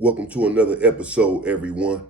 Welcome to another episode, everyone.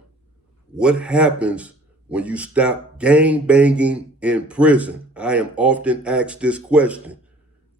What happens when you stop gang banging in prison? I am often asked this question.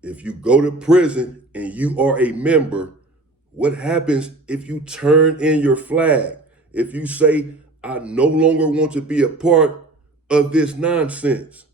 If you go to prison and you are a member, what happens if you turn in your flag? If you say, I no longer want to be a part of this nonsense?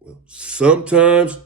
Well, sometimes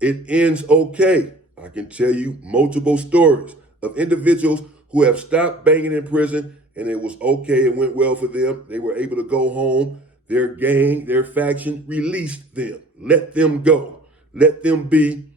it ends okay. I can tell you multiple stories of individuals who have stopped banging in prison and it was okay. It went well for them. They were able to go home. Their gang, their faction released them, let them go, let them be,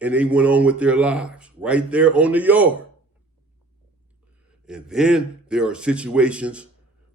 and they went on with their lives right there on the yard. And then there are situations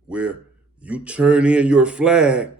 where you turn in your flag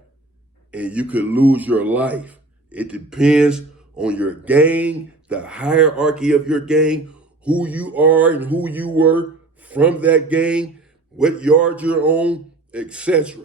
and you could lose your life. It depends on your gang, the hierarchy of your gang, who you are and who you were from that gang, what yard you're on, etc.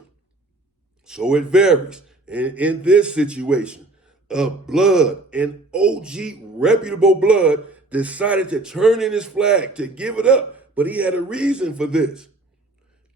So it varies. And in this situation, an OG reputable blood decided to turn in his flag, to give it up. But he had a reason for this.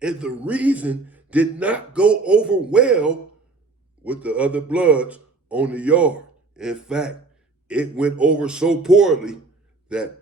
And the reason did not go over well with the other bloods on the yard. In fact, it went over so poorly that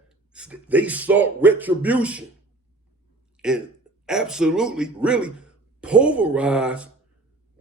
they sought retribution and absolutely, really pulverized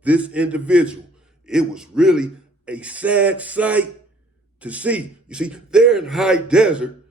this individual. It was really a sad sight to see. You see, there in high desert,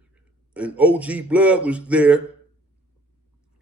an OG blood was there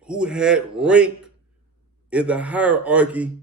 who had rank in the hierarchy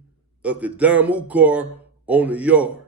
of the Damukar on the yard.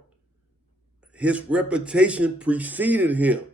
His reputation preceded him.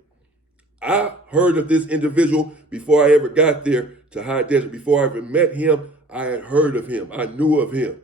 I heard of this individual before I ever got there to High Desert. Before I ever met him, I had heard of him. I knew of him.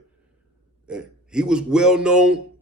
He was well known,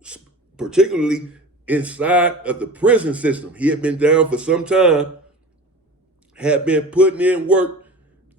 particularly inside of the prison system. He had been down for some time, had been putting in work,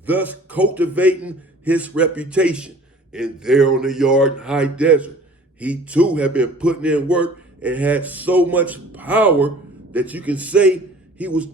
thus cultivating his reputation. And there on the yard in High Desert, he too had been putting in work and had so much power that you can say he was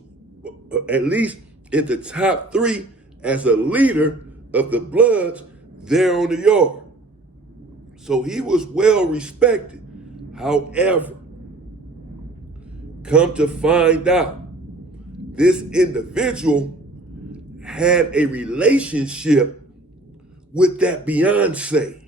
at least in the top three as a leader of the Bloods there on the yard. So he was well respected. However, come to find out, this individual had a relationship with that Beyonce,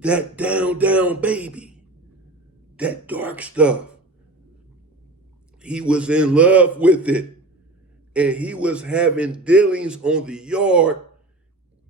that down baby, that dark stuff. He was in love with it, and he was having dealings on the yard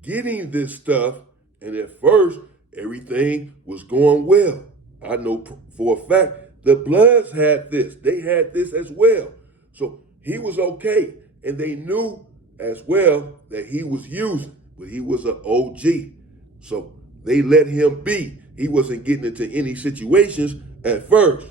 getting this stuff, and at first, everything was going well. I know for a fact the Bloods had this. They had this as well. So he was okay, and they knew as well that he was using, but he was an OG. So they let him be. He wasn't getting into any situations at first.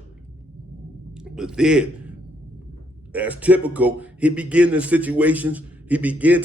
But then, as typical, he began to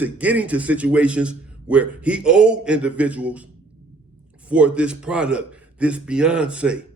get into situations where he owed individuals for this product, this Beyonce,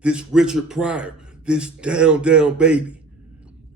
this Richard Pryor, this down baby.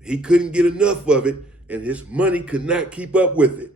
He couldn't get enough of it, and his money could not keep up with it.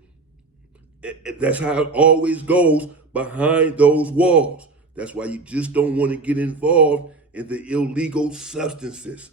And that's how it always goes behind those walls. That's why you just don't want to get involved in the illegal substances.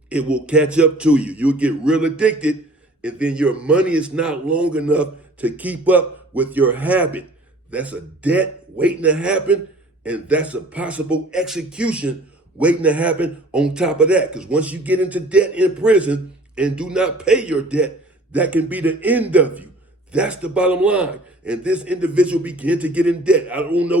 It will catch up to you. You'll get real addicted, and then your money is not long enough to keep up with your habit. That's a debt waiting to happen, and that's a possible execution waiting to happen on top of that. Because once you get into debt in prison and do not pay your debt, that can be the end of you. That's the bottom line. And this individual began to get in debt. I don't know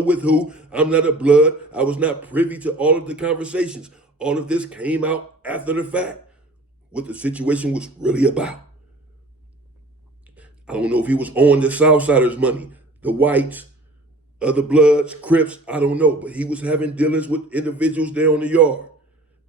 with who. I'm not a blood. I was not privy to all of the conversations. All of this came out after the fact, what the situation was really about. I don't know if he was on the Southsiders' money, the whites, other Bloods, Crips, I don't know. But he was having dealings with individuals there on the yard.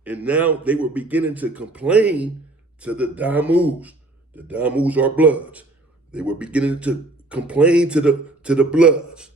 And now they were beginning to complain to the Damus. The Damus are Bloods. They were beginning to complain to the Bloods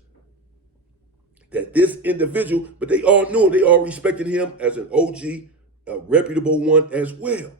that this individual, but they all knew, they all respected him as an OG, a reputable one as well.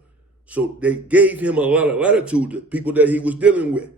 So they gave him a lot of latitude to people that he was dealing with.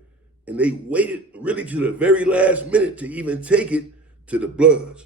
And they waited really to the very last minute to even take it to the Bloods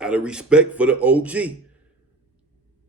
out of respect for the OG.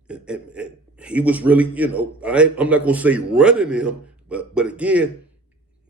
And he was really, I'm not going to say running him, but again,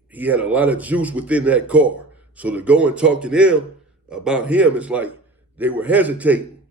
he had a lot of juice within that car. So to go and talk to them about him, it's like they were hesitating.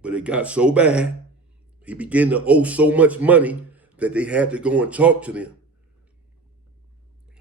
But it got so bad, he began to owe so much money that they had to go and talk to them.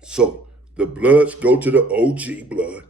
So the Bloods go to the OG Blood.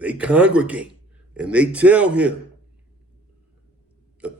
They congregate and they tell him,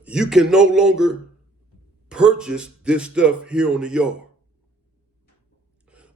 you can no longer purchase this stuff here on the yard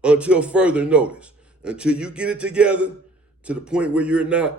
until further notice, until you get it together to the point where you're not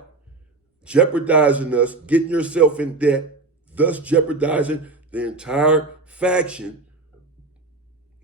jeopardizing us, getting yourself in debt, thus jeopardizing the entire faction.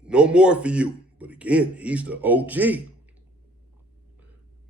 No more for you. But again, he's the OG.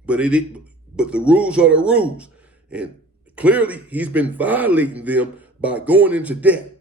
But the rules are the rules. And clearly he's been violating them by going into debt.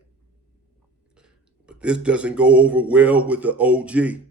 But this doesn't go over well with the OG.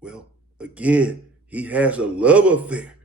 Well, again, he has a love affair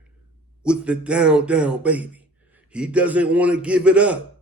with the down baby. He doesn't want to give it up.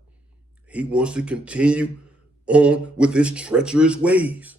He wants to continue on with his treacherous ways.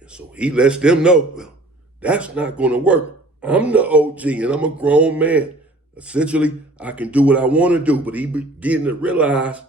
And so he lets them know, well, that's not going to work. I'm the OG and I'm a grown man. Essentially, I can do what I want to do. But he began to realize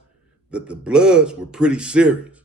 that the Bloods were pretty serious.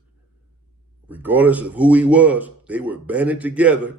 Regardless of who he was, they were banded together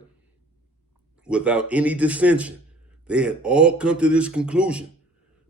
without any dissension. They had all come to this conclusion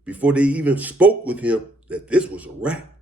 before they even spoke with him that this was a wrap.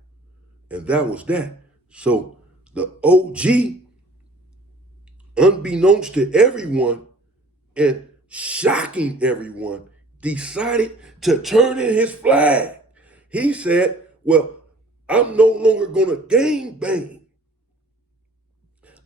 And that was that. So the OG, unbeknownst to everyone and shocking everyone, decided to turn in his flag. He said, well, I'm no longer going to gang bang.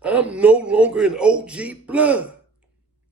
I'm no longer an OG Blood.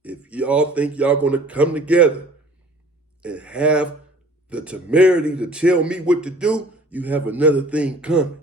If y'all think y'all going to come together and have the temerity to tell me what to do, you have another thing coming.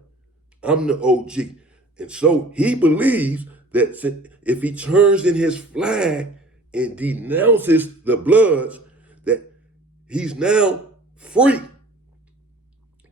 I'm the OG. And so he believes that if he turns in his flag and denounces the Bloods, that he's now free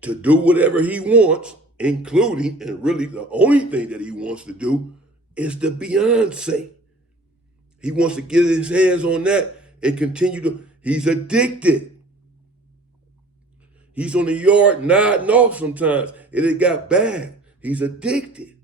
to do whatever he wants, including, and really the only thing that he wants to do is the Beyonce. He wants to get his hands on that and continue to, he's addicted. He's on the yard nodding off sometimes. It got bad. He's addicted.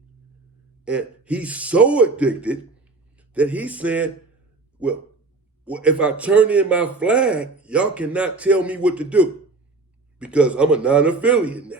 And he's so addicted that he's saying, well, if I turn in my flag, y'all cannot tell me what to do because I'm a non-affiliate now.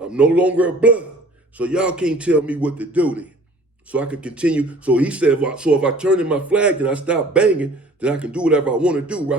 I'm no longer a Blood. So y'all can't tell me what to do then. So I can continue. So he said, so if I turn in my flag, then I stop banging, then I can do whatever I want to do.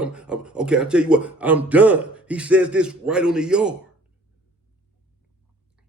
Okay, I'll tell you what, I'm done. He says this right on the yard.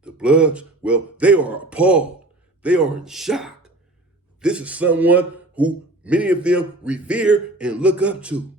The Bloods, well, they are appalled. They are in shock. This is someone who many of them revere and look up to.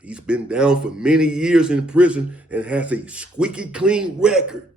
He's been down for many years in prison and has a squeaky clean record.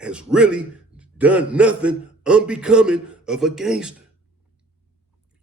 Has really done nothing unbecoming of a gangster.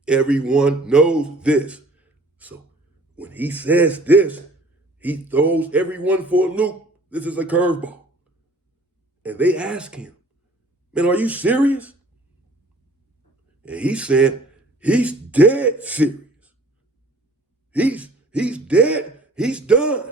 Everyone knows this. So when he says this, he throws everyone for a loop. This is a curveball. And they ask him, man, are you serious? And he said, he's dead serious. He's dead. He's done.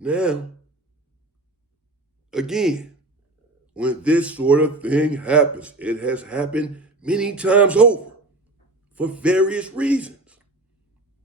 Now, again, when this sort of thing happens, it has happened many times over for various reasons.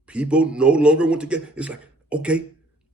People no longer want to get, it's like, okay,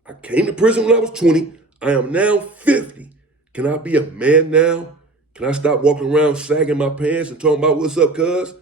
I came to prison when I was 20. I am now 50. Can I be a man now? Can I stop walking around sagging my pants and talking about what's up, cuz?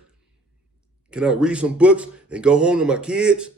Can I read some books and go home to my kids?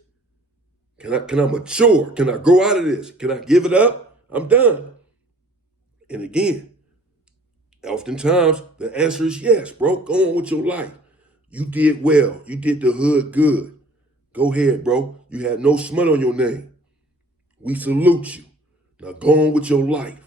Can I mature? Can I grow out of this? Can I give it up? I'm done. And again, oftentimes the answer is yes, bro. Go on with your life. You did well. You did the hood good. Go ahead, bro. You had no smut on your name. We salute you. Now go on with your life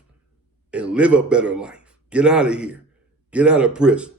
and live a better life. Get out of here. Get out of prison.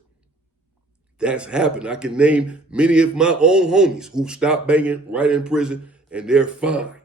That's happened. I can name many of my own homies who stopped banging right in prison and they're fine.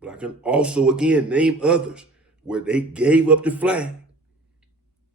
But I can also, again, name others where they gave up the flag.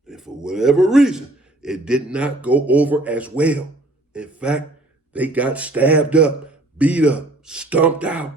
And for whatever reason, it did not go over as well. In fact, they got stabbed up, beat up, stomped out,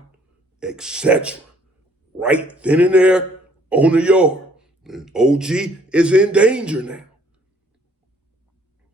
etc. Right then and there on the yard. And OG is in danger now.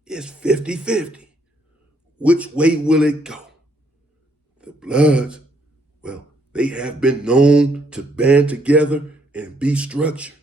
It's 50-50. Which way will it go? The Bloods, well, they have been known to band together and be structured,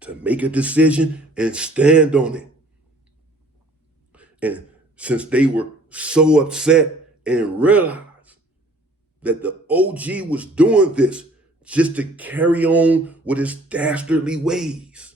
to make a decision and stand on it. And since they were so upset and realized that the OG was doing this just to carry on with his dastardly ways,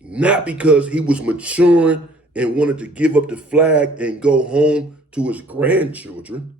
not because he was maturing and wanted to give up the flag and go home to his grandchildren.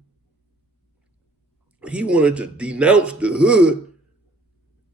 He wanted to denounce the hood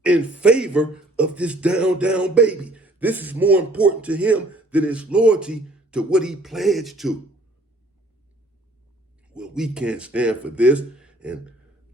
in favor of this down baby. This is more important to him than his loyalty to what he pledged to. Well, we can't stand for this, and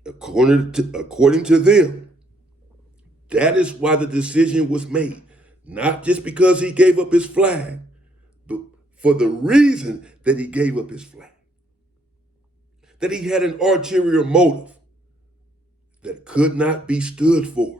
according to them, that is why the decision was made. Not just because he gave up his flag, but for the reason that he gave up his flag. That he had an ulterior motive that could not be stood for.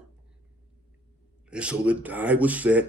And so the die was set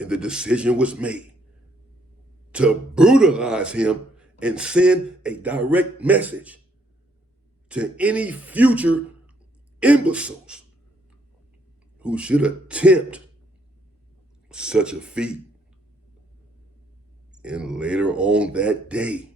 and the decision was made to brutalize him and send a direct message to any future imbeciles who should attempt such a feat. And later on that day,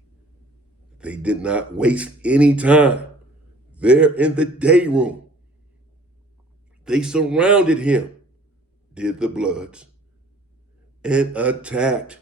they did not waste any time. There in the day room, they surrounded him, did the Bloods, and attacked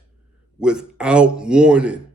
without warning,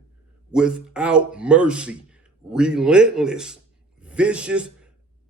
without mercy, relentless, vicious,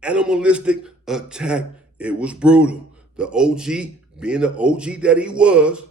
animalistic attack. It was brutal. The OG, being the OG that he was,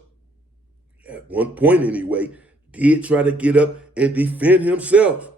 at one point anyway, did try to get up and defend himself.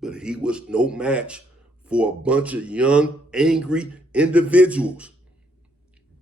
But he was no match for a bunch of young, angry individuals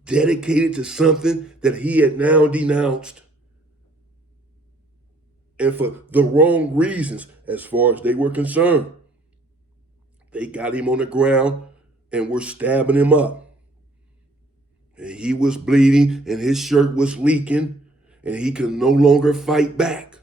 dedicated to something that he had now denounced. And for the wrong reasons as far as they were concerned. They got him on the ground and were stabbing him up. And he was bleeding and his shirt was leaking and he could no longer fight back.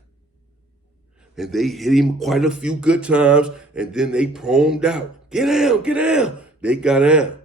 And they hit him quite a few good times and then they proned out. Get down, get down. They got down.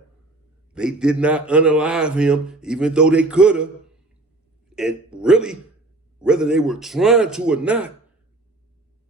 They did not unalive him, even though they could have. And really, whether they were trying to or not,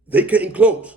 they came close.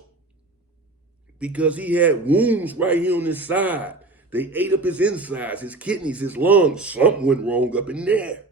Because he had wounds right here on his side. They ate up his insides, his kidneys, his lungs. Something went wrong up in there.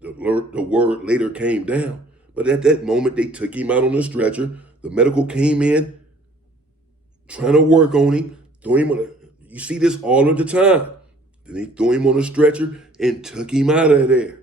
The word later came down. But at that moment, they took him out on a stretcher. The medical came in, trying to work on him, threw him on a... You see this all of the time. Then they threw him on a stretcher and took him out of there.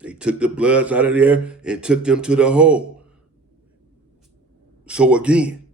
They took the Bloods out of there and took them to the hole. So again,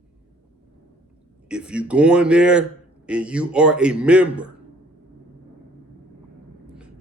if you go in there and you are a member,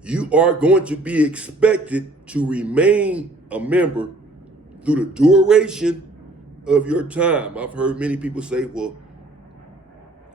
you are going to be expected to remain a member through the duration of your time. I've heard many people say, well,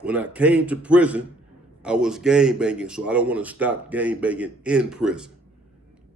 when I came to prison, I was gang banging, so I don't want to stop gang banging in prison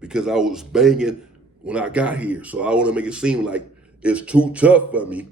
because I was banging when I got here. So I want to make it seem like it's too tough for me.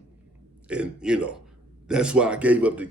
And, you know, that's why I gave up the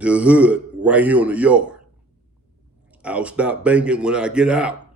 hood right here on the yard. I'll stop banging when I get out.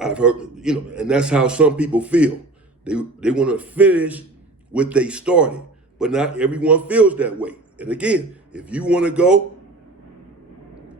I've heard, you know, and that's how some people feel. They want to finish what they started, but not everyone feels that way. And again, if you want to go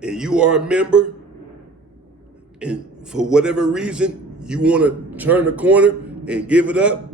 and you are a member and for whatever reason you want to turn the corner and give it up,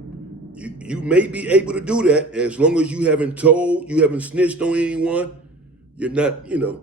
you may be able to do that as long as you haven't told, you haven't snitched on anyone, you're not, you know,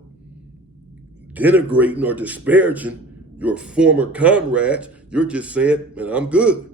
denigrating or disparaging your former comrades, you're just saying, man, I'm good.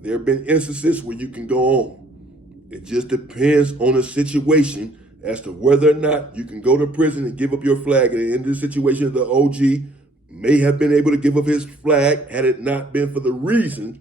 There have been instances where you can go on. It just depends on the situation as to whether or not you can go to prison and give up your flag. And in this situation, the OG may have been able to give up his flag had it not been for the reason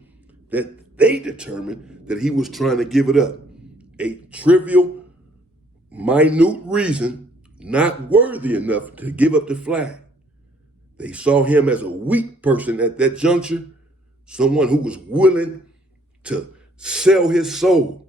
that they determined that he was trying to give it up. A trivial, minute reason not worthy enough to give up the flag. They saw him as a weak person at that juncture, someone who was willing to sell his soul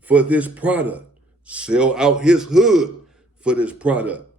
for this product, sell out his hood for this product,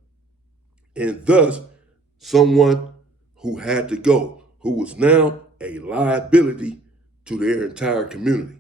and thus someone who had to go, who was now a liability to their entire community.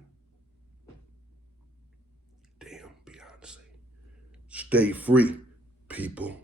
Damn, Beyonce. Stay free, people.